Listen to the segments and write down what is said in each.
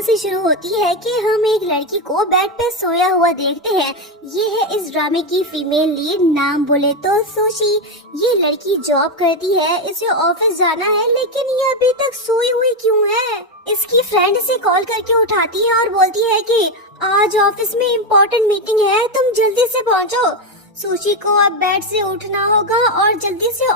यहाँ से शुरू होती है कि हम एक लड़की को बेड पे सोया हुआ देखते हैं। ये है इस ड्रामे की फीमेल लीड, नाम बोले तो सुशी। ये लड़की जॉब करती है, इसे ऑफिस जाना है, लेकिन ये अभी तक सोई हुई क्यों है? इसकी फ्रेंड इसे कॉल करके उठाती है और बोलती है कि आज ऑफिस में इम्पोर्टेंट मीटिंग है, तुम जल्दी से पहुँचो। सुशी को अब बेड से उठना होगा और जल्दी से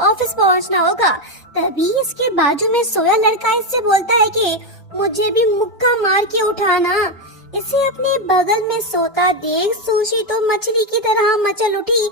ऑफिस पहुंचना होगा। तभी इसके बाजू में सोया लड़का इससे बोलता है कि मुझे भी मुक्का मार के उठाना। इसे अपने बगल में सोता देख सुशी तो मछली की तरह मचल उठी।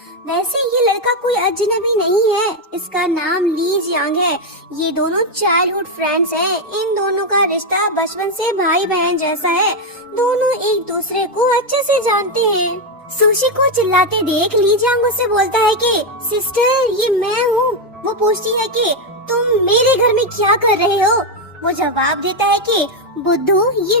वैसे ये लड़का कोई अजनबी नहीं है, इसका नाम ली जियांग है। ये दोनों चाइल्डहुड फ्रेंड्स हैं। इन दोनों का रिश्ता बचपन से भाई बहन जैसा है। दोनों एक दूसरे को अच्छे से जानते हैं। सुशी को चिल्लाते देख ली जियांग उससे बोलता है कि सिस्टर ये मैं हूँ। वो पूछती है कि तुम मेरे घर में क्या कर रहे हो? वो जवाब देता है कि बुद्धू ये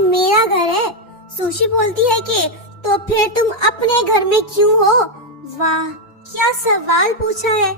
मेरा घर है। सुशी बोलती है कि तो फिर तुम अपने घर में क्यों हो? वाह क्या सवाल पूछा है।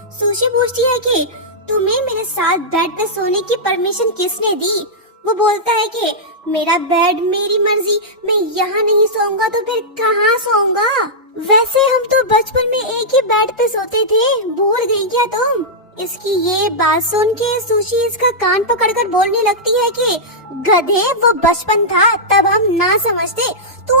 सुशी पूछती है कि तुम्हें मेरे साथ बेड पे सोने की परमिशन किसने दी? वो बोलता है कि मेरा बेड मेरी मर्जी, मैं यहाँ नहीं सोऊंगा तो फिर कहाँ सोऊंगा? वैसे हम तो बचपन में एक ही बेड पे सोते थे, भूल गई क्या तुम? इसकी ये बात सुन के सुशी इसका कान पकड़कर बोलने लगती है कि गधे वो बचपन था, तब हम ना समझते। तो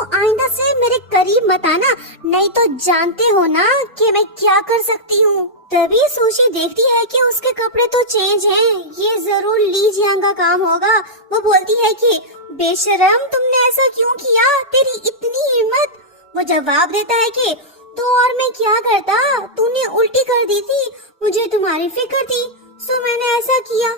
आइंदा से मेरे करीब मत आना, नहीं तो जानते हो ना कि मैं क्या कर सकती हूँ। तभी सुशी देखती है कि उसके कपड़े तो चेंज हैं, ये जरूर ली जियांग का काम होगा। वो बोलती है कि बेशरम तुमने ऐसा क्यों किया, तेरी इतनी हिम्मत? वो जवाब देता है कि तो और मैं क्या करता, तूने उल्टी कर दी थी, मुझे तुम्हारी फिक्र थी, सो मैंने ऐसा किया।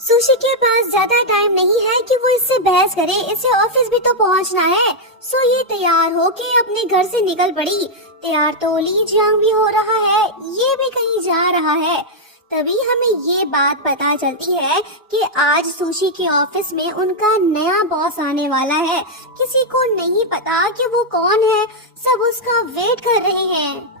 सुशी के पास ज्यादा टाइम नहीं है कि वो इससे बहस करे, इसे ऑफिस भी तो पहुंचना है। सो ये तैयार होके अपने घर से निकल पड़ी। तैयार तो ली जियांग भी हो रहा है, ये भी कहीं जा रहा है। तभी हमें ये बात पता चलती है कि आज सुशी के ऑफिस में उनका नया बॉस आने वाला है। किसी को नहीं पता कि वो कौन है, सब उसका वेट कर रहे हैं।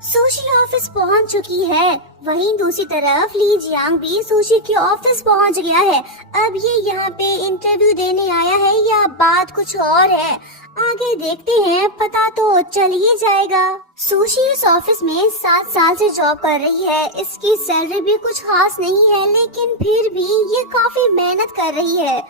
सुशी ऑफिस पहुंच चुकी है, वहीं दूसरी तरफ ली जियांग भी सुशी के ऑफिस पहुंच गया है। अब ये यहाँ पे इंटरव्यू देने आया है या बात कुछ और है, आगे देखते हैं, पता तो चल ही जाएगा। सुशी इस ऑफिस में 7 साल से जॉब कर रही है। इसकी सैलरी भी कुछ खास नहीं है, लेकिन फिर भी ये काफी मेहनत कर रही है।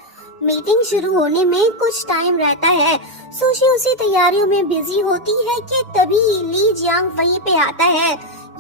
मीटिंग शुरू होने में कुछ टाइम रहता है। सुशी उसी तैयारियों में बिजी होती है कि तभी ली जियांग वहीं पे आता है।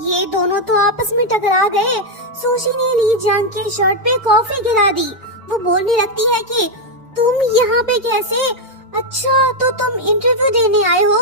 ये दोनों तो आपस में टकरा गए। सुशी ने ली जियांग के शर्ट पे कॉफी गिरा दी। वो बोलने लगती है कि तुम यहाँ पे कैसे? अच्छा तो तुम इंटरव्यू देने आए हो,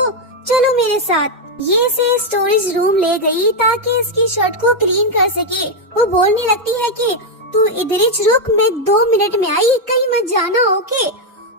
चलो मेरे साथ। ये से स्टोरेज रूम ले गई ताकि इसकी शर्ट को क्लीन कर सके। वो बोलने लगती है कि तू इधर ही रुक, मैं 2 मिनट में आई, कहीं मत जाना, ओके?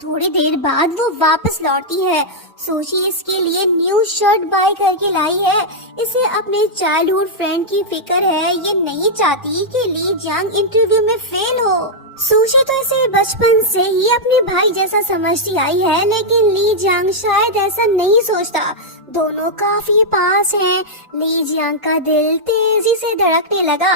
थोड़ी देर बाद वो वापस लौटती है। सुशी इसके लिए न्यू शर्ट बाय करके लाई है। इसे अपने चाइल्डहुड फ्रेंड की फिक्र है, ये नहीं चाहती कि ली जियांग इंटरव्यू में फेल हो। सुशी तो इसे बचपन से ही अपने भाई जैसा समझती आई है, लेकिन ली जियांग शायद ऐसा नहीं सोचता। दोनों काफी पास हैं। ली जियांग का दिल तेजी से धड़कने लगा।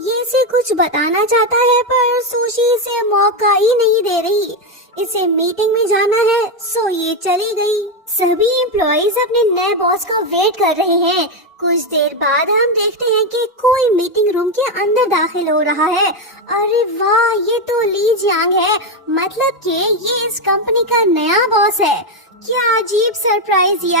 ये इसे कुछ बताना चाहता है, पर सुशी इसे मौका ही नहीं दे रही। इसे मीटिंग में जाना है, सो ये चली गई। सभी एम्प्लॉइज अपने नए बॉस का वेट कर रहे हैं। कुछ देर बाद हम देखते हैं कि कोई मीटिंग रूम के अंदर दाखिल हो रहा है। अरे वाह, ये तो ली जियांग है, मतलब कि ये इस कंपनी का नया बॉस है। क्या अजीब सरप्राइज दिया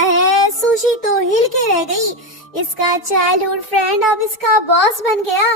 है। सुशी तो हिल के रह गई। इसका चाइल्डहुड फ्रेंड अब इसका बॉस बन गया।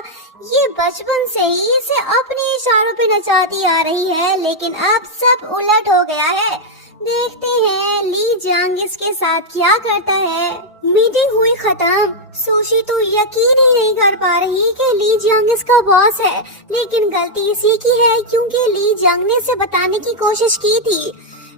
ये बचपन से ही इसे अपने इशारों पे नचाती आ रही है, लेकिन अब सब उलट हो गया है। देखते हैं ली जियांग इसके साथ क्या करता है। मीटिंग हुई खत्म। सुशी तो यकीन ही नहीं कर पा रही कि ली जियांग इसका बॉस है, लेकिन गलती इसी की है क्योंकि ली जियांग ने इसे बताने की कोशिश की थी।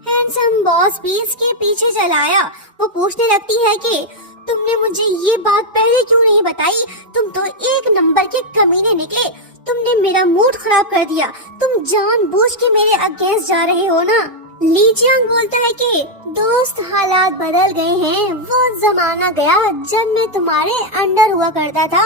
हैंडसम बॉस भी इसके पीछे चलाया। वो पूछने लगती है कि तुमने मुझे ये बात पहले क्यों नहीं बताई? तुम तो एक नंबर के कमीने निकले। तुमने मेरा मूड खराब कर दिया। तुम जानबूझ के मेरे अगेंस्ट जा रहे हो ना? ली जियांग बोलता है कि दोस्त हालात बदल गए हैं। वो जमाना गया जब मैं तुम्हारे अंडर हुआ करता था।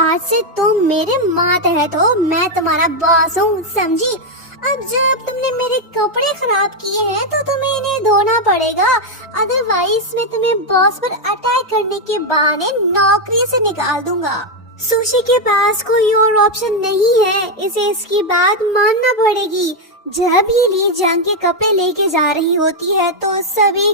आज से तुम मेरे मातहत हो, मैं तुम्हारा बॉस हूँ, समझी? अब जब तुमने मेरे कपड़े खराब किए हैं तो तुम्हें इन्हें धोना पड़ेगा, अदरवाइज मैं तुम्हें बॉस पर अटैक करने के बहाने नौकरी से निकाल दूंगा। सुशी के पास कोई और ऑप्शन नहीं है, इसे इसकी बात मानना पड़ेगी। जब ये ली जियांग के कपड़े लेके जा रही होती है तो सभी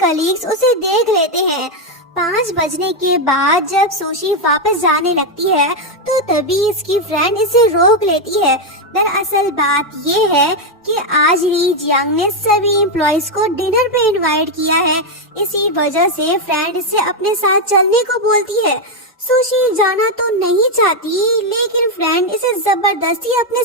कलीग्स उसे देख लेते हैं। 5 बजने के बाद जब सुशी वापस जाने लगती है तो तभी इसकी फ्रेंड इसे रोक लेती है। दरअसल बात ये है कि आज ली जियांग ने सभी एम्प्लॉइज को डिनर पे इनवाइट किया है, इसी वजह से फ्रेंड इसे अपने साथ चलने को बोलती है। सुशी जाना तो नहीं चाहती लेकिन फ्रेंड इसे जबरदस्ती अपने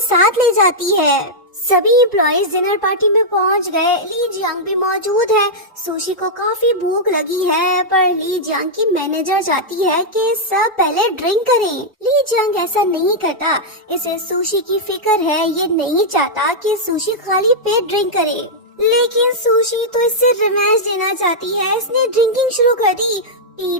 साथ ले जाती है। सभी एम्प्लॉइज डिनर पार्टी में पहुंच गए, ली जियांग भी मौजूद है। सुशी को काफी भूख लगी है पर ली जियांग की मैनेजर चाहती है कि सब पहले ड्रिंक करें। ली जियांग ऐसा नहीं करता, इसे सुशी की फिक्र है, ये नहीं चाहता कि सुशी खाली पेट ड्रिंक करे। लेकिन सुशी तो इससे रिवेंज लेना चाहती है, इसने ड्रिंकिंग शुरू कर दी। पी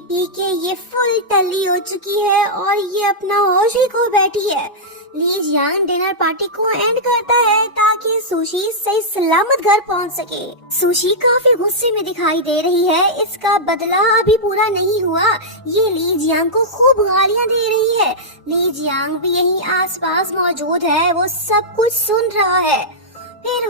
पी के ये फुल टल्ली हो चुकी है और ये अपना होश ही खो बैठी है। ली जियांग डिनर पार्टी को एंड करता है ताकि सुशी सही सलामत घर पहुंच सके। सुशी काफी गुस्से में दिखाई दे रही है, इसका बदला अभी पूरा नहीं हुआ। ये ली जियांग को खूब गालियां दे रही है। ली जियांग भी यहीं आसपास मौजूद है, वो सब कुछ सुन रहा है। फिर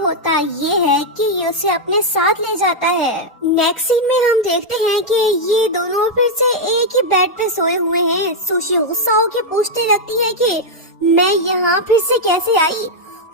होता ये है कि ये उसे अपने साथ ले जाता है। नेक्स्ट सीन में हम देखते हैं कि ये दोनों फिर से एक ही बेड पे सोए हुए हैं। सुशी गुस्सा होकर पूछने लगती है कि मैं यहाँ फिर से कैसे आई।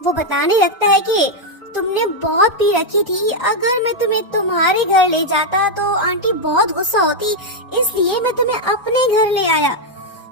वो बताने लगता है कि तुमने बहुत पी रखी थी, अगर मैं तुम्हें तुम्हारे घर ले जाता तो आंटी बहुत गुस्सा होती, इसलिए मैं तुम्हें अपने घर ले आया।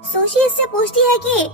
सुशी इससे पूछती है कि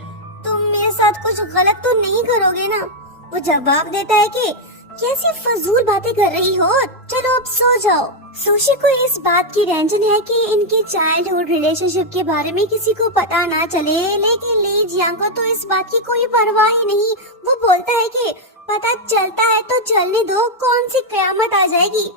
तुम मेरे साथ कुछ गलत तो नहीं करोगे ना। वो जवाब देता है कि कैसी फजूल बातें कर रही हो, चलो अब सो जाओ। सुशी को इस बात की टेंशन है कि इनके चाइल्डहुड रिलेशनशिप के बारे में किसी को पता ना चले, लेकिन ली जियांग को तो इस बात की कोई परवाह ही नहीं। वो बोलता है कि पता चलता है तो चलने दो, कौन सी कयामत आ जाएगी।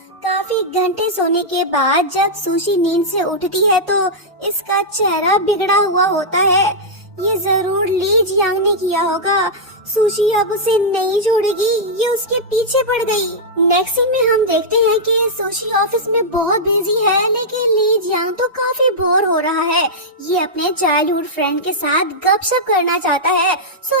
काफी घंटे सोने के बाद जब सुशी नींद से उठती है तो इसका चेहरा बिगड़ा हुआ होता है। ये जरूर ली जियांग ने किया होगा। सुशी अब उसे नहीं छोड़ेगी, ये उसके पीछे पड़ गई। नेक्स्ट सीन में हम देखते हैं कि सुशी ऑफिस में बहुत बिजी है लेकिन ली जियांग तो काफी बोर हो रहा है। ये अपने चाइल्डहुड फ्रेंड के साथ गपशप करना चाहता है, सो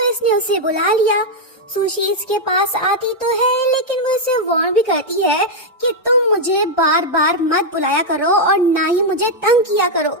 इसने उसे बुला लिया। सुशी इसके पास आती तो है लेकिन वो इसे वार्न भी करती है कि तुम मुझे बार बार मत बुलाया करो और ना ही मुझे तंग किया करो।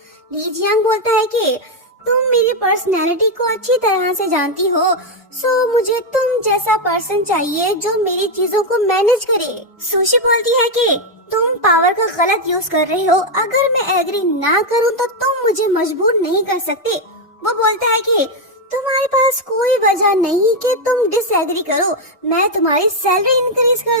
ली जियांग बोलता है कि तुम मेरी पर्सनैलिटी को अच्छी तरह से जानती हो, सो मुझे तुम जैसा पर्सन चाहिए जो मेरी चीजों को मैनेज करे। सुशी बोलती है कि तुम पावर का गलत यूज कर रहे हो, अगर मैं एग्री ना करूं तो तुम मुझे मजबूर नहीं कर सकते। वो बोलता है कि तुम्हारे पास कोई वजह नहीं कि तुम डिसएग्री करो, मैं तुम्हारी सैलरी इंक्रीज कर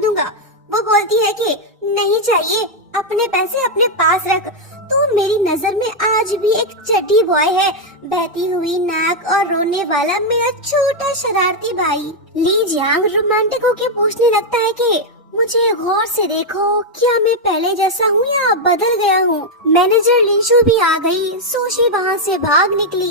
दूंगा। वो बोलती है कि नहीं चाहिए, अपने पैसे अपने पास रख। तो मेरी नजर में आज भी एक चड्डी बॉय है, बहती हुई नाक और रोने वाला मेरा छोटा शरारती भाई। ली जियांग रोमांटिक होके पूछने लगता है कि मुझे गौर से देखो, क्या मैं पहले जैसा हूँ या बदल गया हूँ। मैनेजर लिंशु भी आ गई, सुशी वहाँ से भाग निकली।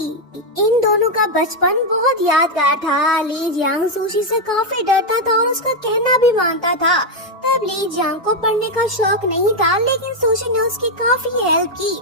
इन दोनों का बचपन बहुत यादगार था। ली जियांग सुशी से काफी डरता था और उसका कहना भी मानता था। तब ली जियांग को पढ़ने का शौक नहीं था लेकिन सुशी ने उसकी काफी हेल्प की।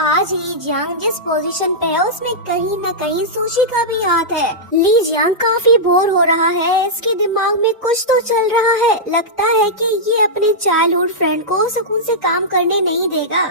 आज ली जियांग जिस पोजीशन पे है उसमें कहीं न कहीं सुशी का भी हाथ है। ली जियांग काफी बोर हो रहा है, इसके दिमाग में कुछ तो चल रहा है। लगता है कि ये अपने चाइल्डहुड फ्रेंड को सुकून से काम करने नहीं देगा,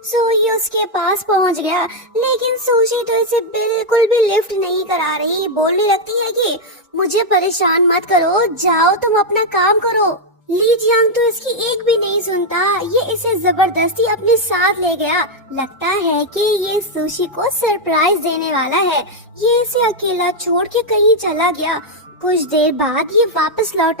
सो ये उसके पास पहुंच गया। लेकिन सुशी तो इसे बिल्कुल भी लिफ्ट नहीं करा रही, बोलने लगती है कि मुझे परेशान मत करो, जाओ तुम अपना काम करो। ली जियांग तो इसकी एक भी नहीं सुनता, ये इसे जबरदस्ती अपने साथ ले गया। लगता है कि ये सुशी को सरप्राइज देने वाला है। ये इसे अकेला छोड़ के कहीं चला गया। कुछ देर बाद ये वापस लौट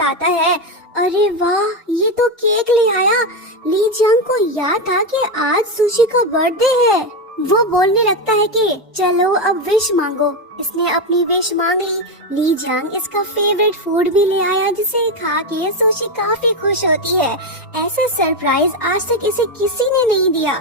आता है। अरे वाह, ये तो केक ले आया। ली जियांग को याद था कि आज सुशी का बर्थडे है। वो बोलने लगता है कि चलो अब विश मांगो। इसने अपनी विश मांग ली। ली जियांग इसका फेवरेट फूड भी ले आया जिसे खा के सुशी काफी खुश होती है। ऐसा सरप्राइज आज तक इसे किसी ने नहीं दिया।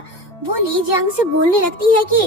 वो ली जियांग से बोलने लगती है कि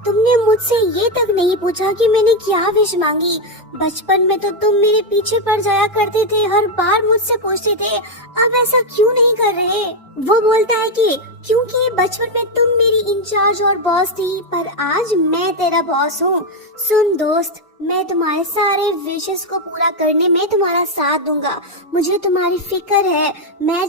तुमने मुझसे ये तक नहीं पूछा कि मैंने क्या विश मांगी। बचपन में तो तुम मेरे पीछे पड़ जाया करते थे, हर बार मुझसे पूछते थे, अब ऐसा क्यों नहीं कर रहे? वो बोलता है कि क्योंकि बचपन में तुम मेरी इंचार्ज और बॉस थी, पर आज मैं तेरा बॉस हूँ। सुन दोस्त, मैं तुम्हारे सारे विशेस को पूरा करने में तुम्हारा साथ दूंगा। मुझे तुम्हारी फिक्र है। मैं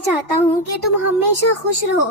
चाहता हूँ कि तुम हमेशा खुश रहो।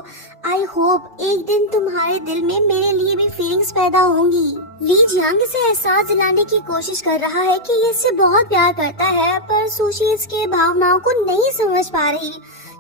आई होप एक दिन तुम्हारे दिल में मेरे लिए भी फीलिंग्स पैदा होंगी। ली जियांग से एहसास दिलाने की कोशिश कर रहा है कि ये इससे बहुत प्यार करता है, पर सुशी इसके भावनाओं को नहीं समझ पा रही।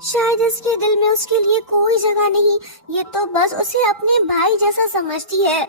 शायद इसके दिल में उसके लिए कोई जगह नहीं, ये तो बस उसे अपने भाई जैसा समझती है।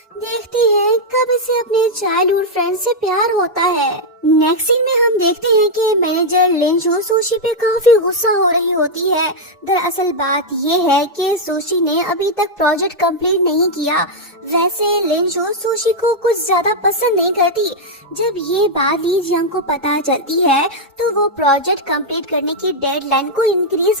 देखते हैं कब इसे अपने चाइल्डहुड फ्रेंड से प्यार होता है। नेक्स्ट सीन में हम देखते हैं कि मैनेजर लिंशो सुशी पे काफी गुस्सा हो रही होती है। दरअसल बात ये है कि सुशी ने अभी तक प्रोजेक्ट कंप्लीट नहीं किया। वैसे लिंशो सुशी को कुछ ज्यादा पसंद नहीं करती। जब ये बात ली जियांग को पता चलती है तो वो प्रोजेक्ट कंप्लीट करने की डेडलाइन को इंक्रीज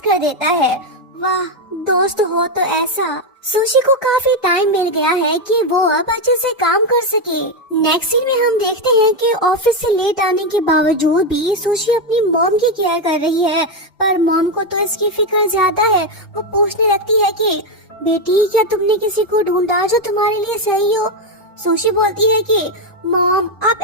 कर देता है। वाह, दोस्त हो तो ऐसा। सुशी को काफी टाइम मिल गया है कि वो अब अच्छे से काम कर सके। नेक्स्ट सीन में हम देखते हैं कि ऑफिस से लेट आने के बावजूद भी सुशी अपनी मॉम की केयर कर रही है, पर मॉम को तो इसकी फिक्र ज्यादा है। वो पूछने लगती है कि बेटी, क्या तुमने किसी को ढूंढा जो तुम्हारे लिए सही हो? सुशी बोलती है कि मॉम, आप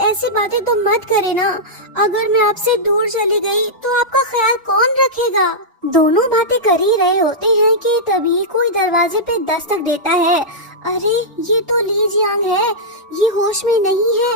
ऐसी बातें तो मत करे ना। अगर मैं आपसे दूर चली गई तो आपका ख्याल कौन रखेगा? दोनों बातें कर ही रहे होते हैं कि तभी कोई दरवाजे पे दस्तक देता है। अरे, ये तो ली जियांग है। ये होश में नहीं है।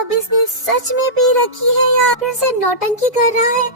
अब इसने सच में पी रखी है या फिर से नौटंकी कर रहा है?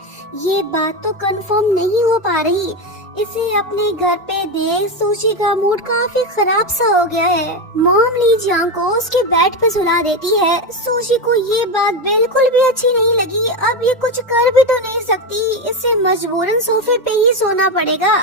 ये बात तो कंफर्म नहीं हो पा रही। इसे अपने घर पे देख सुशी का मूड काफी खराब सा हो गया है। मॉम ली जियांग को उसके बेड पे सुला देती है। सुशी को ये बात बिल्कुल भी अच्छी नहीं लगी। अब ये कुछ कर भी तो नहीं सकती, इसे मजबूरन सोफे पे ही सोना पड़ेगा।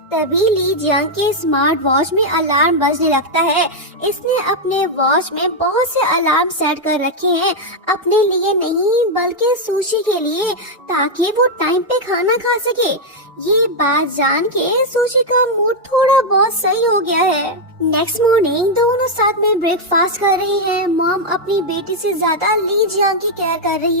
तभी ली जियांग के स्मार्ट वॉच में अलार्म बजने लगता है। इसने अपने वॉच में बहुत से अलार्म सेट कर रखे हैं, अपने लिए नहीं बल्कि सुशी के लिए, ताकि वो टाइम पे खाना खा सके। ये बात जान के सुशी का मूड थोड़ा बहुत सही हो गया है। नेक्स्ट मॉर्निंग दोनों साथ में ब्रेकफास्ट कर रही हैं। मॉम अपनी बेटी से ज्यादा ली जियांग की केयर कर रही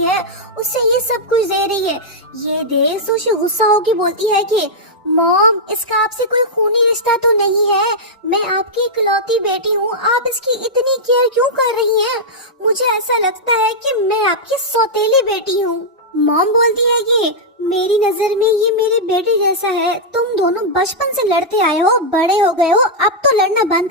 है, उससे ये सब कुछ दे रही है। ये देख सुशी गुस्सा होकर बोलती है कि मॉम, इसका आपसे कोई खूनी रिश्ता तो नहीं है। मैं आपकी इकलौती बेटी हूँ, आप इसकी इतनी केयर क्यों कर रही हैं? मुझे ऐसा लगता है कि मैं आपकी सौतेली बेटी हूँ। मॉम बोलती है कि मेरी नजर में ये मेरी बेटी जैसा है। तुम दोनों बचपन से लड़ते आए हो, बड़े हो गए हो, अब तो लड़ना बंद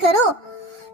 करो।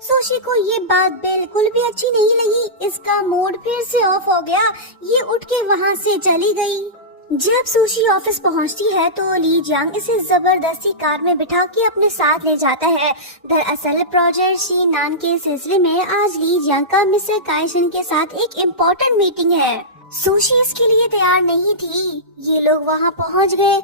सुशी को ये बात बिल्कुल भी अच्छी नहीं लगी। इसका मूड फिर से ऑफ हो गया। ये उठ के वहाँ से चली गई। जब सुशी ऑफिस पहुंचती है तो ली जियांग इसे जबरदस्ती कार में बिठा के अपने साथ ले जाता है। दरअसल प्रोजेक्ट शी नान के सिलसिले में आज ली जियांग का मिस्टर काइशन के साथ एक इम्पोर्टेंट मीटिंग है। सुशी इसके लिए तैयार नहीं थी। ये लोग वहां पहुंच गए।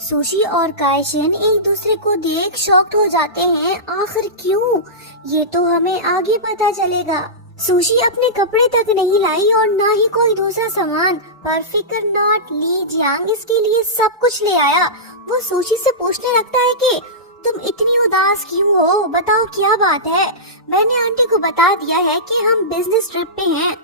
सुशी और काइशन एक दूसरे को देख शॉक्ड हो जाते हैं। आखिर क्यों? ये तो हमें आगे पता चलेगा। सुशी अपने कपड़े तक नहीं लाई और ना ही कोई दूसरा सामान, पर फिकर नॉट, ली जियांग इसके लिए सब कुछ ले आया। वो सुशी से पूछने लगता है कि तुम इतनी उदास क्यों हो? बताओ क्या बात है? मैंने आंटी को बता दिया है कि हम बिजनेस ट्रिप पे हैं।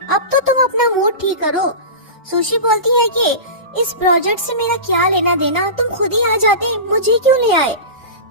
अब तो तुम अपना मूड ठीक करो। सुशी बोलती है कि इस प्रोजेक्ट से मेरा क्या लेना देना, तुम खुद ही आ जाते, मुझे क्यों ले आए?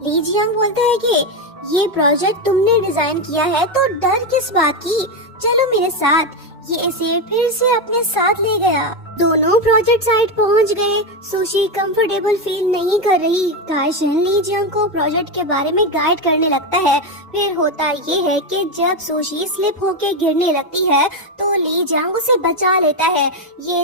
ली जियांग बोलता है कि ये प्रोजेक्ट तुमने डिजाइन किया है तो डर किस बात की, चलो मेरे साथ। ये इसे फिर से अपने साथ ले गया। दोनों प्रोजेक्ट साइट पहुंच गए। सुशी कंफर्टेबल फील नहीं कर रही। काइशन ली जियांग को प्रोजेक्ट के बारे में गाइड करने लगता है। फिर होता ये है कि जब सुशी स्लिप होके गिरने लगती है तो ली जियांग उसे बचा लेता है। ये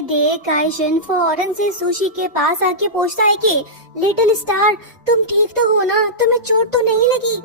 देख काइशन फौरन से सुशी के पास आके पूछता है कि लिटिल स्टार, तुम ठीक तो हो ना? तुम्हें चोट तो नहीं लगी?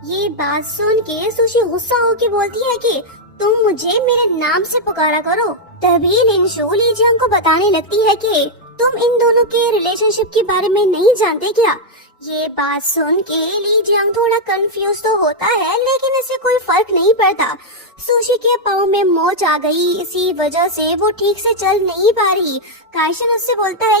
ये बात सुन के सुशी गुस्सा होके बोलती है कि तुम मुझे मेरे नाम से पुकारा करो। तभी लिंशो ली जियांग को बताने लगती है कि तुम इन दोनों के रिलेशनशिप के बारे में नहीं जानते क्या? ये बात सुन के ली जियांग थोड़ा कंफ्यूज तो होता है, लेकिन इसे कोई फर्क नहीं पड़ता। सुशी के पाँव में मोच आ गई, इसी वजह से वो ठीक से चल नहीं पा रही। काइशन उससे बोलता है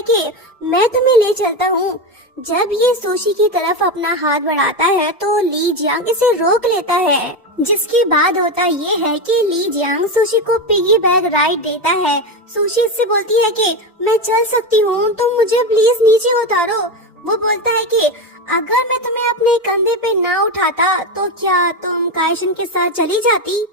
कि मैं तुम्हें ले चलता हूँ। जब ये सुशी की तरफ अपना हाथ बढ़ाता है तो ली जियांग इसे रोक लेता है। जिसके बाद होता ये है कि ली जियांग सुशी को पिगी बैग राइड देता है। सुशी इससे बोलती है कि मैं चल सकती हूँ, तुम मुझे प्लीज नीचे उतारो। वो बोलता है कि अगर मैं तुम्हें अपने कंधे पे ना उठाता तो क्या तुम काइशन के साथ चली जाती?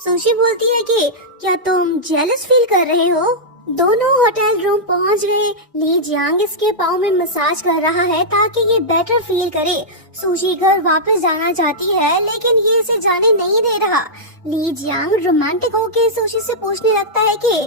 सुशी बोलती है कि क्या तुम जेलस फील कर रहे हो? दोनों होटल रूम पहुंच गए। ली जियांग इसके पाँव में मसाज कर रहा है ताकि ये बेटर फील करे। सुशी घर वापस जाना चाहती है लेकिन ये इसे जाने नहीं दे रहा। ली जियांग रोमांटिक होके सुशी से पूछने लगता है कि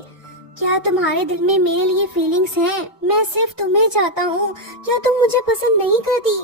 क्या तुम्हारे दिल में मेरे लिए फीलिंग्स हैं? मैं सिर्फ तुम्हें चाहता हूँ, क्या तुम मुझे पसंद नहीं करती?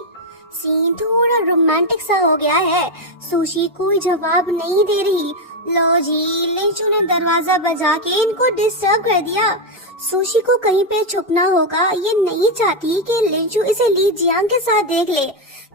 सीन थोड़ा रोमांटिक सा हो गया है। सुशी कोई जवाब नहीं दे रही। लो जी, लिंचू ने दरवाजा बजा के इनको डिस्टर्ब कर दिया। सुशी को कहीं पे छुपना होगा, ये नहीं चाहती कि लिंचू इसे ली जियांग के साथ देख ले।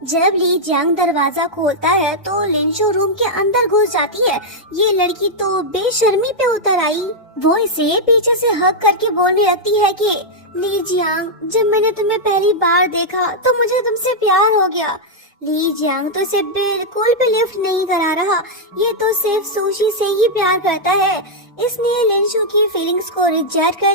जब ली जियांग दरवाजा खोलता है तो लिंचू रूम के अंदर घुस जाती है। ये लड़की तो बेशर्मी पे उतर आई। वो इसे पीछे से हक करके बोलने लगती है कि ली जियांग, जब मैंने तुम्हें पहली बार देखा तो मुझे तुमसे प्यार हो गया। ली जियांग तो इसे बिल्कुल भी लिफ्ट नहीं करा रहा, ये तो सिर्फ सुशी से ही प्यार करता है। इसने लिंचू की फीलिंग्स को रिजेक्ट कर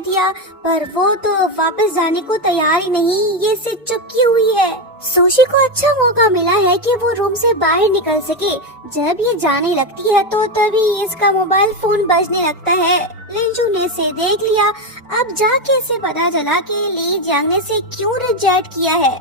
दिया, पर वो तो वापस जाने को तैयार ही नहीं, ये से चुपकी हुई है। सुशी को अच्छा मौका मिला है कि वो रूम से बाहर निकल सके। जब ये जाने लगती है तो तभी इसका मोबाइल फोन बजने लगता है। लिंचू ने इसे देख लिया। अब जाके इसे पता चला कि ली जियांग ने इसे क्यों रिजेक्ट किया है।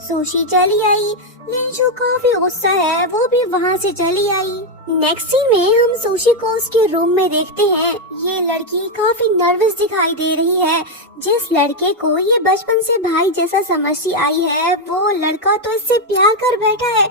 सुशी चली आई। लिंचू काफी गुस्सा है, वो भी वहाँ से चली आई। नेक्स्ट सीन में हम सुशी को उसके रूम में देखते हैं। ये लड़की काफी नर्वस दिखाई दे रही है। जिस लड़के को ये बचपन से भाई जैसा समझती आई है, वो लड़का तो इससे प्यार कर बैठा है।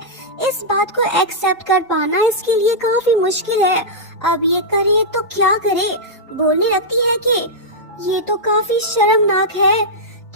इस बात को एक्सेप्ट कर पाना इसके लिए काफी मुश्किल है। अब ये करे तो क्या करे? बोलने लगती है कि ये तो काफी शर्मनाक है।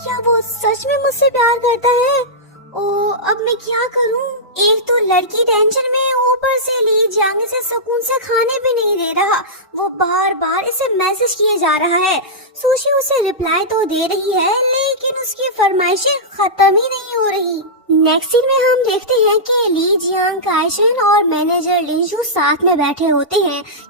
क्या वो सच में मुझसे प्यार करता है? ओ, अब मैं क्या करूं? एक तो लड़की टेंशन में, ऊपर से ली जियांग इसे सुकून से खाने भी नहीं दे रहा। वो बार बार इसे मैसेज किए जा रहा है। सुशी उसे रिप्लाई तो दे रही है लेकिन उसकी फरमाइशें खत्म ही नहीं हो रही। नेक्स्ट सीन में हम देखते हैं कि ली जियांग, काइशन और मैनेजर लिंचू साथ में बैठे होते हैं।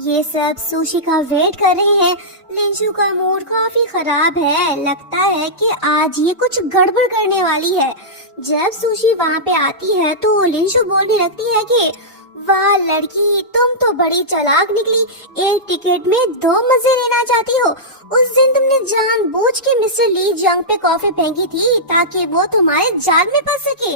ये सब सुशी का वेट कर रहे हैं। लिंचू का मूड काफी खराब है, लगता है कि आज ये कुछ गड़बड़ करने वाली है। जब सुशी वहाँ पे आती है तो लिंचू बोलने लगती है कि वाह लड़की, तुम तो बड़ी चालाक निकली। एक टिकट में 2 मजे लेना चाहती हो। उस दिन तुमने जानबूझ के मिस्टर ली जियांग पे कॉफी फेंकी थी ताकि वो तुम्हारे जाल में फंस सके।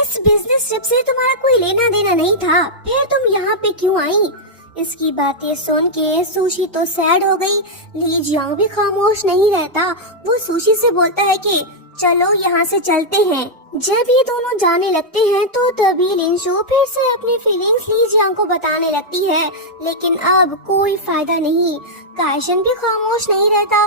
इस बिजनेस ट्रिप से तुम्हारा कोई लेना देना नहीं था, फिर तुम यहाँ पे क्यों आई? इसकी बातें सुन के सुशी तो सैड हो गई। ली जियांग भी खामोश नहीं रहता। वो सुशी से बोलता है कि चलो यहाँ से चलते हैं। जब ये दोनों जाने लगते हैं तो तभी लिंचू फिर से अपनी फीलिंग्स ली जियांग को बताने लगती है, लेकिन अब कोई फायदा नहीं। काइशन भी खामोश नहीं रहता।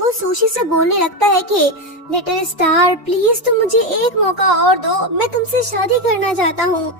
वो सुशी से बोलने लगता है कि लिटिल स्टार, प्लीज तुम मुझे एक मौका और दो, मैं तुमसे शादी करना चाहता हूँ।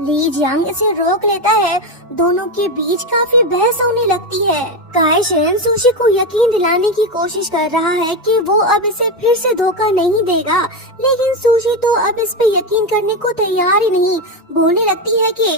ली जियांग इसे रोक लेता है। दोनों के बीच काफी बहस होने लगती है। काइशन सुशी को यकीन दिलाने की कोशिश कर रहा है कि वो अब इसे फिर से धोखा नहीं देगा, लेकिन सुशी तो अब इस पे यकीन करने को तैयार ही नहीं। बोलने लगती है कि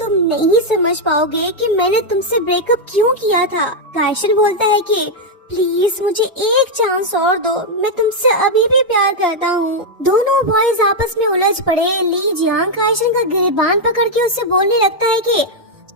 तुम नहीं समझ पाओगे कि मैंने तुमसे ब्रेकअप क्यों किया था। काइशन बोलता है कि प्लीज मुझे एक चांस और दो, मैं तुमसे अभी भी प्यार करता हूँ। दोनों बॉयज आपस में उलझ पड़े। ली जियांग काइशन का गिरबान पकड़ के उससे बोलने लगता है कि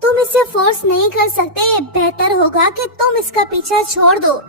तुम इसे फोर्स नहीं कर सकते, बेहतर होगा कि तुम इसका पीछा छोड़ दो।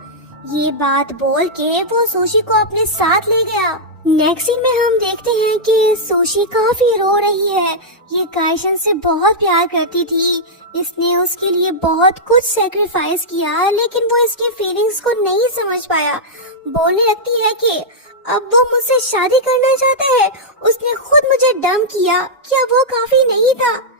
ये बात बोल के वो सुशी को अपने साथ ले गया। नेक्स्ट सीन में हम देखते हैं कि सुशी काफी रो रही है। ये काइशन से बहुत प्यार करती थी। इसने उसके लिए बहुत कुछ सैक्रिफाइस किया, लेकिन वो इसकी फीलिंग्स को नहीं समझ पाया। बोलने लगती है कि अब वो मुझसे शादी करना चाहता है। उसने खुद मुझे डंप किया, क्या वो काफी नहीं था?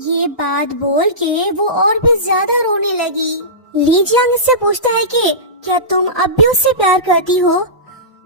ये बात बोल के वो और भी ज्यादा रोने लगी। ली जियांग इससे पूछता है कि क्या तुम अब भी उससे प्यार करती हो?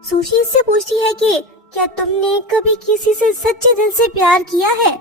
सुशी इससे पूछती है कि क्या तुमने कभी किसी से सच्चे दिल से प्यार किया है?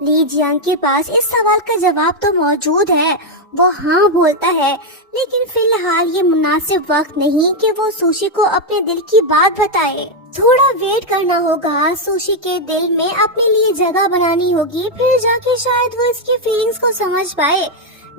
ली जियांग के पास इस सवाल का जवाब तो मौजूद है। वो हाँ बोलता है, लेकिन फिलहाल ये मुनासिब वक्त नहीं कि वो सुशी को अपने दिल की बात बताए। थोड़ा वेट करना होगा, सुशी के दिल में अपने लिए जगह बनानी होगी, फिर जाके शायद वो इसकी फीलिंग्स को समझ पाए।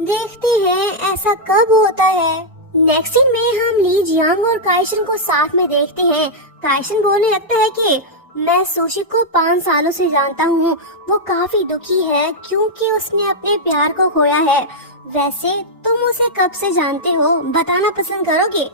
देखते हैं ऐसा कब होता है। नेक्स्ट सीन में हम ली जियांग और काइशन को साथ में देखते हैं। काइशन बोलने लगता है कि मैं सुशी को 5 सालों से जानता हूँ। वो काफी दुखी है क्योंकि उसने अपने प्यार को खोया है। वैसे तुम उसे कब से जानते हो, बताना पसंद करोगे?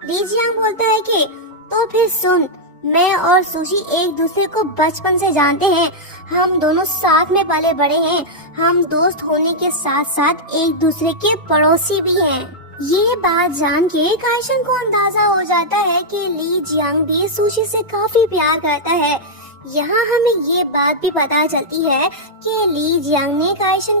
ली जियांग बोलता है कि तो फिर सुन, मैं और सुशी एक दूसरे को बचपन से जानते हैं। हम दोनों साथ में पले बड़े हैं। हम दोस्त होने के साथ साथ एक दूसरे के पड़ोसी भी हैं। ये बात जान के काइशन को अंदाजा हो जाता है कि ली जियांग भी सुशी से काफी प्यार करता है। यहाँ हमें ये बात भी पता चलती है कि ली जियांग ने काइशन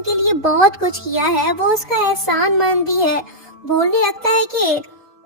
के लिए बहुत कुछ किया है। वो उसका एहसान मानती है। बोलने लगता है कि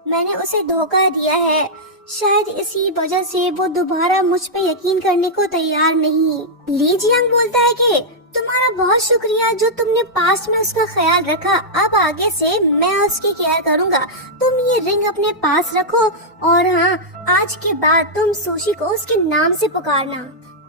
मैंने उसे धोखा दिया है, शायद इसी वजह से वो दोबारा मुझ पे यकीन करने को तैयार नहीं। ली जियांग बोलता है कि तुम्हारा बहुत शुक्रिया जो तुमने पास्ट में उसका ख्याल रखा। अब आगे से मैं उसकी केयर करूँगा। तुम ये रिंग अपने पास रखो और हाँ, आज के बाद तुम सुशी को उसके नाम से पुकारना।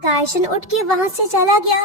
काइशन उठ के वहाँ से चला गया।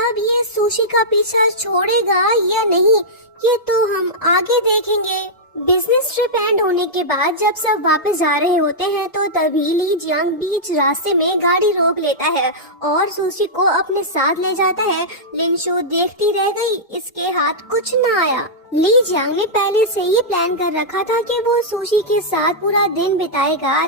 अब ये सुशी का पीछा छोड़ेगा या नहीं, ये तो हम आगे देखेंगे। बिजनेस ट्रिप एंड होने के बाद जब सब वापस जा रहे होते हैं तो तभी ली जियांग बीच रास्ते में गाड़ी रोक लेता है और सुशी को अपने साथ ले जाता है। लिनशो देखती रह गई, इसके हाथ कुछ न आया। ली जियांग ने पहले से ही प्लान कर रखा था कि वो सुशी के साथ पूरा दिन बिताएगा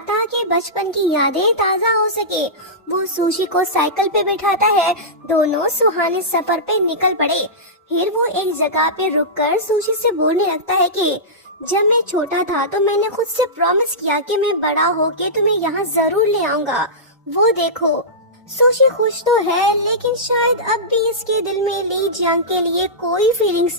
ताकि बचपन की यादें ताज़ा हो सके। वो सुशी को साइकिल पे बैठाता है। दोनों सुहाने सफर पे निकल पड़े। फिर वो एक जगह पे रुककर सुशी से बोलने लगता है कि जब मैं छोटा था तो मैंने खुद से प्रॉमिस किया कि मैं बड़ा होके तुम्हें यहाँ जरूर ले आऊंगा। वो देखो, सुशी खुश तो है लेकिन शायद अब भी इसके दिल में ली जियांग के लिए कोई फीलिंग्स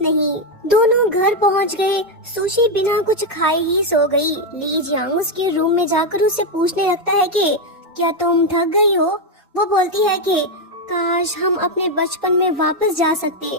नहीं। दोनों घर पहुँच गए। सुशी बिना कुछ खाए ही सो गई। ली जियांग उसके रूम में जाकर उसे पूछने लगता है कि क्या तुम थक गई हो? वो बोलती है कि काश हम अपने बचपन में वापस जा सकते।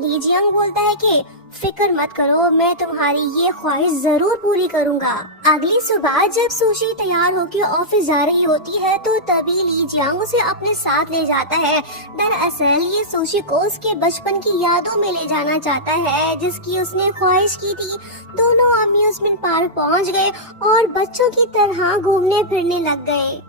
ली जियांग बोलता है कि फिक्र मत करो, मैं तुम्हारी ये ख्वाहिश जरूर पूरी करूंगा। अगली सुबह जब सुशी तैयार होकर ऑफिस जा रही होती है तो तभी ली जियांग उसे अपने साथ ले जाता है। दरअसल ये सुशी को उसके बचपन की यादों में ले जाना चाहता है जिसकी उसने ख्वाहिश की थी। दोनों अम्यूजमेंट पार्क पहुंच गए और बच्चों की तरह घूमने फिरने लग गए।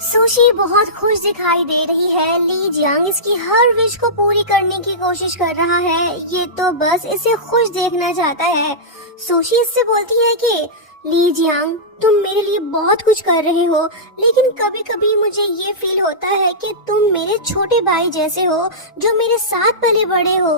सुशी बहुत खुश दिखाई दे रही है। ली जियांग इसकी हर विश को पूरी करने की कोशिश कर रहा है। ये तो बस इसे खुश देखना चाहता है। सुशी इससे बोलती है कि ली जियांग, तुम मेरे लिए बहुत कुछ कर रहे हो लेकिन कभी कभी मुझे ये फील होता है कि तुम मेरे छोटे भाई जैसे हो जो मेरे साथ पले बड़े हो।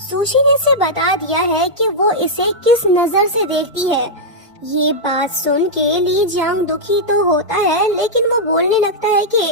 सुशी ने इसे बता दिया है कि वो इसे किस नजर से देखती है। ये बात सुन के ली जियांग दुखी तो होता है लेकिन वो बोलने लगता है कि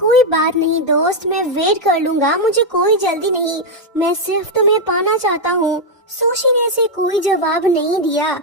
कोई बात नहीं दोस्त, मैं वेट कर लूंगा, मुझे कोई जल्दी नहीं, मैं सिर्फ तुम्हें पाना चाहता हूँ। सुशी ने इसे कोई जवाब नहीं दिया।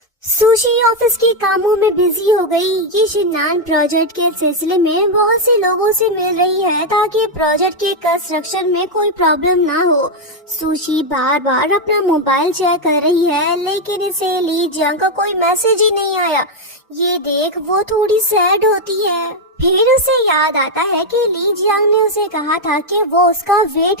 सुशी ऑफिस के कामों में बिजी हो गई। ये शिनान प्रोजेक्ट के सिलसिले में बहुत से लोगों से मिल रही है ताकि प्रोजेक्ट के कंस्ट्रक्शन में कोई प्रॉब्लम ना हो। सुशी बार बार अपना मोबाइल चेक कर रही है लेकिन इसे ली जियांग का कोई मैसेज ही नहीं आया। ये देख वो थोड़ी सैड होती है। फिर उसे याद आता है कि ली जियांग ने उसे कहा था कि वो उसका वेट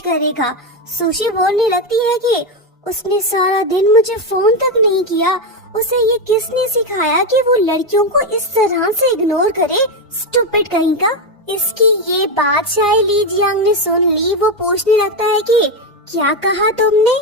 करेगा। सुशी बोलने लगती है कि उसने सारा दिन मुझे फोन तक नहीं किया। उसे ये किसने सिखाया कि वो लड़कियों को इस तरह से इग्नोर करे? स्टूपिड कहीं का। इसकी ये बात शायद ली जियांग ने सुन ली। वो पूछने लगता है कि क्या कहा तुमने?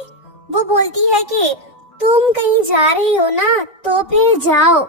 वो बोलती है कि तुम कहीं जा रही हो ना, तो फिर जाओ।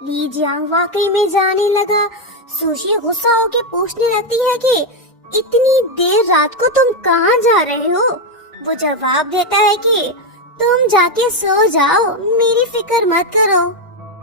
ली जियांग वाकई में जाने लगा। सुशी गुस्सा होके पूछने लगती है कि इतनी देर रात को तुम कहाँ जा रहे हो? वो जवाब देता है कि तुम जाके सो जाओ, मेरी फिक्र मत करो।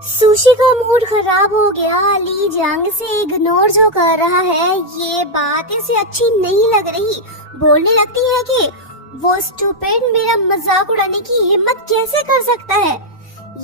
सुशी का मूड खराब हो गया। ली जियांग से इग्नोर जो कर रहा है ये बात इसे अच्छी नहीं लग रही। बोलने लगती है कि वो स्टूपिड मेरा मजाक उड़ाने की हिम्मत कैसे कर सकता है?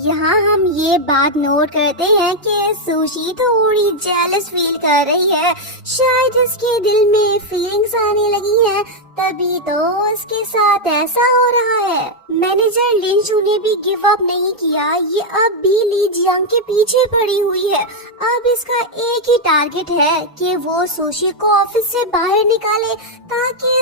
यहाँ हम ये बात नोट करते हैं कि सुशी थोड़ी जेलस फील कर रही है। शायद उसके दिल में फीलिंग्स आने लगी हैं, तभी तो उसके साथ ऐसा हो रहा है। मैनेजर लिन शू ने भी गिव अप नहीं किया। ये अब भी ली जियांग के पीछे पड़ी हुई है। अब इसका एक ही टारगेट है कि वो सुशी को ऑफिस से बाहर निकाले ताकि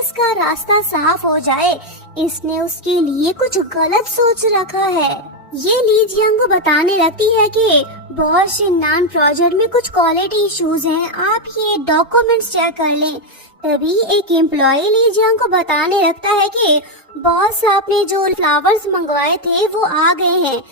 इसका रास्ता साफ हो जाए। इसने उसके लिए कुछ गलत सोच रखा है। ये ली जियांग को बताने लगती है कि बॉस शिननान प्रोजेक्ट में कुछ क्वालिटी इश्यूज हैं, आप ये डॉक्यूमेंट्स चेक कर लें। तभी एक एम्प्लॉय ली जियांग को बताने लगता है कि बॉस आपने जो फ्लावर्स मंगवाए थे वो आ गए हैं।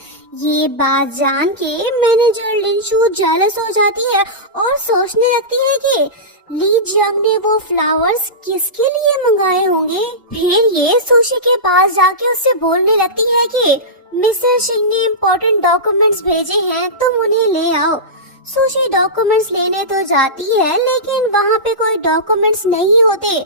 ये बात जान के मैनेजर लिन शू जेलस हो जाती है और सोचने लगती है कि ली जियांग ने वो फ्लावर्स किसके लिए मंगाए होंगे। फिर ये सुशी के पास जाके उससे बोलने लगती है कि मिस्टर सिंह ने इम्पोर्टेंट डॉक्यूमेंट्स भेजे हैं, तुम उन्हें ले आओ। सुशी डॉक्यूमेंट्स लेने तो जाती है लेकिन वहाँ पे कोई डॉक्यूमेंट्स नहीं होते।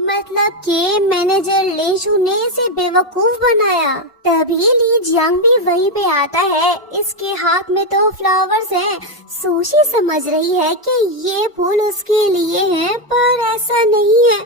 मतलब कि मैनेजर लिन शू ने इसे बेवकूफ बनाया। तभी ली जियांग भी वहीं पे आता है। इसके हाथ में तो फ्लावर्स हैं। सुशी समझ रही है कि ये फूल उसके लिए हैं, पर ऐसा नहीं है।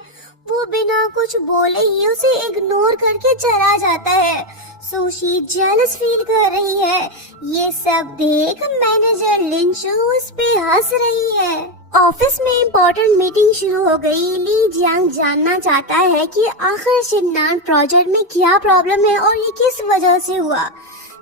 वो बिना कुछ बोले ही उसे इग्नोर करके चला जाता है। सुशी जेलस फील कर रही है। ये सब देख मैनेजर लिन शू उस पे हंस रही है। ऑफिस में इम्पोर्टेंट मीटिंग शुरू हो गई। ली जियांग जानना चाहता है कि आखिर शिननान प्रोजेक्ट में क्या प्रॉब्लम है और ये किस वजह से हुआ।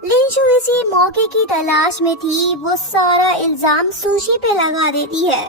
लिन शू इसी मौके की तलाश में थी। वो सारा इल्जाम सुशी पे लगा देती है।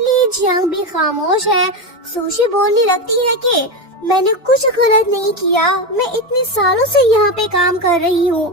ली जियांग भी खामोश है। सुशी बोलने लगती है कि मैंने कुछ गलत नहीं किया, मैं इतने सालों से यहाँ पे काम कर रही हूँ।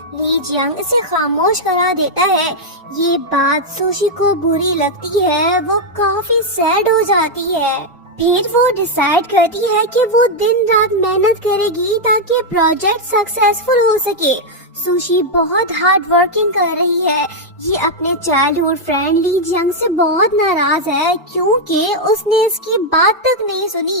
ली जियांग इसे खामोश करा देता है। ये बात सुशी को बुरी लगती है। वो काफी सैड हो जाती है। फिर वो डिसाइड करती है कि वो दिन रात मेहनत करेगी ताकि प्रोजेक्ट सक्सेसफुल हो सके। सुशी बहुत हार्ड वर्किंग कर रही है। ये अपने चाइल्डहुड फ्रेंड ली जियांग से बहुत नाराज है क्योंकि उसने इसकी बात तक नहीं सुनी।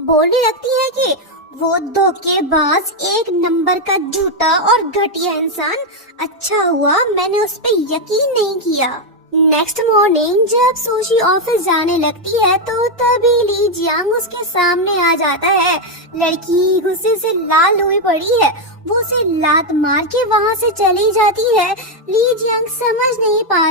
बोलने लगती है कि वो धोखेबाज, एक नंबर का झूठा और घटिया इंसान। अच्छा हुआ मैंने उस पे यकीन नहीं किया। नेक्स्ट मॉर्निंग जब सुशी ऑफिस जाने लगती है तो तभी ली जियांग उसके सामने आ जाता है। लड़की गुस्से से लाल हुई पड़ी है। वो उसे लात मार के वहाँ से चली जाती है। ली जियांग समझ नहीं पा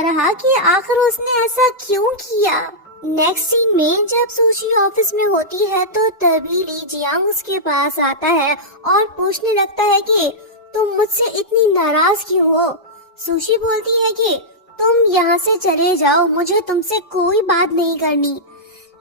रहा कि आखिर उसने ऐसा क्यों किया। नेक्स्ट सीन में जब सुशी ऑफिस में होती है तो तभी ली जियांग उसके पास आता है और पूछने लगता है कि तुम मुझसे इतनी नाराज क्यों हो। सुशी बोलती है कि तुम यहाँ से चले जाओ, मुझे तुमसे कोई बात नहीं करनी।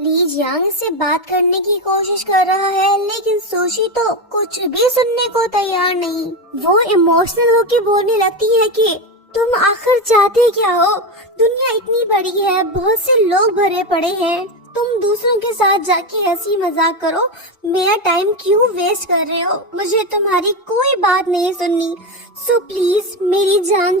ली जियांग से बात करने की कोशिश कर रहा है लेकिन सुशी तो कुछ भी सुनने को तैयार नहीं। वो इमोशनल होके बोलने लगती है कि तुम आखिर चाहते क्या हो। दुनिया इतनी बड़ी है, बहुत से लोग भरे पड़े हैं। तुम दूसरों के साथ जाके हंसी मजाक करो, मेरा टाइम क्यों वेस्ट कर रहे हो। मुझे तुम्हारी कोई बात नहीं सुननी। सो प्लीज मेरी जान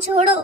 छोड़ो।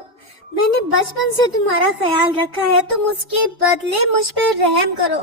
मैंने बचपन से तुम्हारा ख्याल रखा है, तुम उसके बदले मुझ पर रहम करो।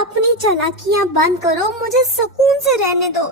अपनी चालाकियां बंद करो, मुझे सुकून से रहने दो।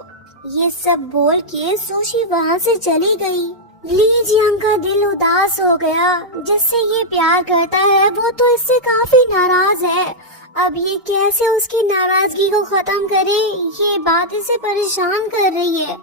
ये सब बोल के सुशी वहाँ से चली गई। ली जियांग का दिल उदास हो गया। जिससे ये प्यार करता है वो तो इससे काफी नाराज है। अब ये कैसे उसकी नाराजगी को खत्म करे, ये बात इसे परेशान कर रही है।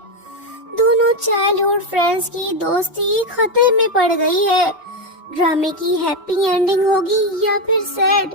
दोनों चाइल्डहुड फ्रेंड्स की दोस्ती खतरे में पड़ गई है। ड्रामे की हैप्पी एंडिंग होगी या फिर सैड,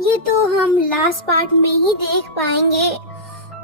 ये तो हम लास्ट पार्ट में ही देख पाएंगे।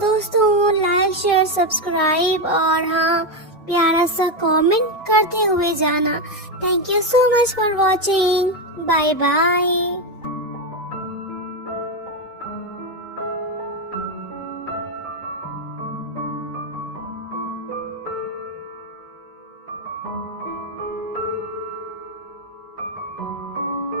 दोस्तों लाइक शेयर सब्सक्राइब और हाँ प्यारा सा कमेंट करते हुए जाना। Thank you so much for watching. Bye bye.